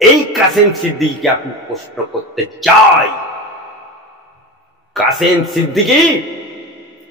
এই কাসেম সিদ্দিকীকে আপনি প্রশ্ন করতে চাই, কাসেম সিদ্দিকী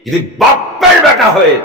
যদি বাপ্পের বেটা হয়ে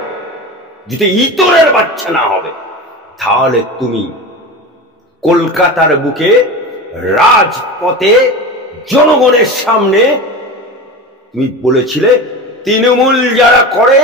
যদি ইতরের বাচ্চা না হবে, তাহলে তুমি কলকাতার বুকে রাজপথে জনগণের সামনে তুমি বলেছিলে তৃণমূল যারা করে,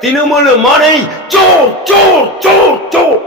তৃণমূল মানেই চোর চোর চোর চোর,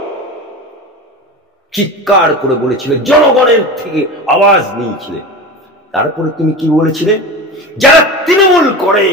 চিৎকার করে বলেছিলে, জনগণের থেকে আওয়াজ নিয়েছিলে। তারপরে তুমি কি বলেছিলে? যারা তৃণমূল করে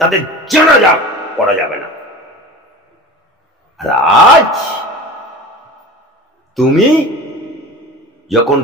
তাদের জানাজা করা যাবে না। আর আজ তুমি যখন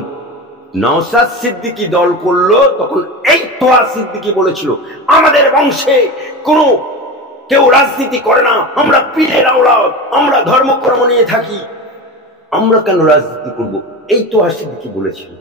নওশাদ সিদ্দিকী দল করলো, তখন এই তোহা সিদ্দিকী বলেছিল আমাদের বংশে কোনো কেউ রাজনীতি করে না, আমরা পীরের আওলাদ, আমরা ধর্মকর্ম নিয়ে থাকি, আমরা কেন রাজনীতি করব, এই তোহা সিদ্দিকী বলেছিল।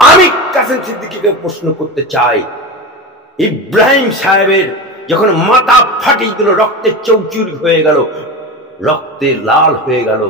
আমি কাসেম সিদ্দিকীকে প্রশ্ন করতে চাই, ইব্রাহিম সাহেবের যখন মাথা ফাটিয়ে দিল, রক্তে চৌচুর হয়ে গেল, রক্তে লাল হয়ে গেল,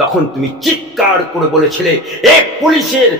তখন তুমি চিৎকার করে বলেছিলে এ পুলিশের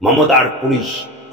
মমতার পুলিশ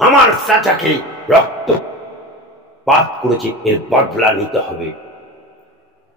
আমার চাচাকে রক্তপাত করেছে, এর বদলা নিতে হবে।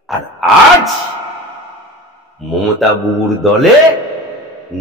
আর আজ মমতা বুবুর দলে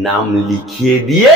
নাম লিখিয়ে দিয়ে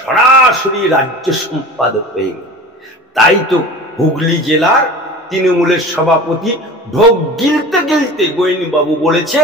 সরাসরি রাজ্য সম্পাদক হয়ে গেল। তাই তো হুগলি জেলার তৃণমূলের সভাপতি ঢোক গিলতে গিলতে গোয়েনি বাবু বলেছে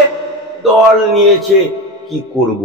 দল নিয়েছে কি করব।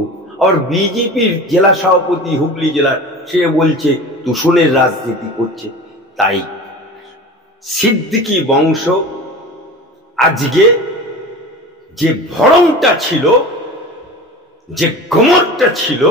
আর বিজেপির জেলা সভাপতি হুগলি জেলার সে বলছে তুষণের রাজনীতি করছে। তাই সিদ্দিকী বংশ আজকে যে ভরংটা ছিল, যে গোমরটা ছিল,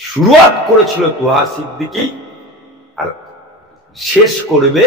শুরুয়াত করেছিল তোহা সিদ্দিকী, আর শেষ করবে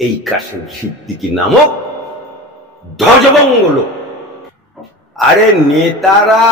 এই কাসেম সিদ্দিকী নামক ধ্বজভঙ্গ লোক। আরে নেতারা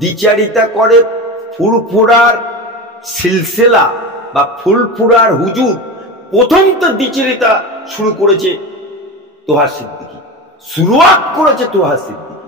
দ্বিচারিতা করে ফুরফুরার সিলসিলা বা ফুলফুরার হুজুর, প্রথম তো দ্বিচারিতা শুরু করেছে তোহা সিদ্দিকী, শুরুয়াত করেছে তোহা সিদ্দিকী।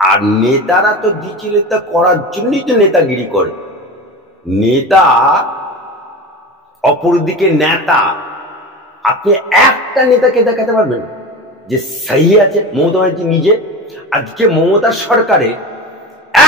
আর নেতারা তো দ্বিচারিতা করার জন্যই তো নেতাগিরি করে। নেতা অপরদিকে নেতা, আপনি একটা নেতাকে দেখাতে পারবেন যে সহি আছে? মমতা ব্যানার্জি নিজে, আজকে মমতার সরকারে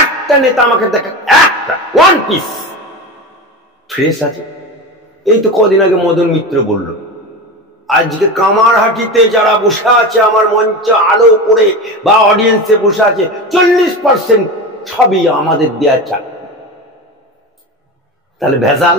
একটা নেতা আমাকে দেখা, একটা ওয়ান পিস ফ্রেশ আছে? এই তো কদিন আগে মদন মিত্র বলল, আজকে কামারহাটিতে যারা বসে আছে আমার মঞ্চ আলো করে বা অডিয়েন্সে বসে আছে 40% সবই আমাদের দেয়া চাকরি। তাহলে ভেজাল,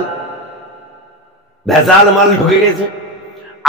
ভেজাল মাল ঢুকে গেছে।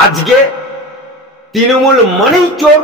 আজকে তৃণমূল মানেই চোর,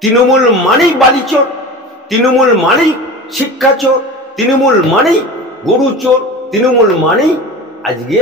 তৃণমূল মানেই বালি চোর, তৃণমূল মানেই শিক্ষা চোর, তৃণমূল মানেই গরু চোর, তৃণমূল মানেই আজকে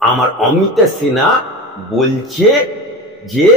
আমার অমিতা সিনহা বলছে যে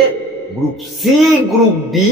গ্রুপ সি গ্রুপ ডি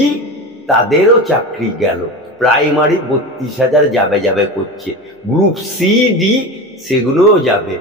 তাদেরও চাকরি গেল, প্রাইমারি 32,000 যাবে যাবে করছে, গ্রুপ সি ডি সেগুলোও যাবে।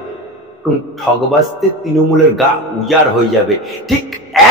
ঠগবাজতে তৃণমূলের গা উজাড় হয়ে যাবে। ঠিক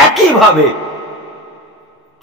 একইভাবে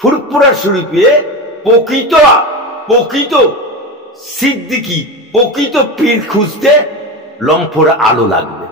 ফুরফুরা শরীফে প্রকৃত সিদ্দিকী, প্রকৃত পীর খুঁজতে লম্ফোরা আলো লাগবে।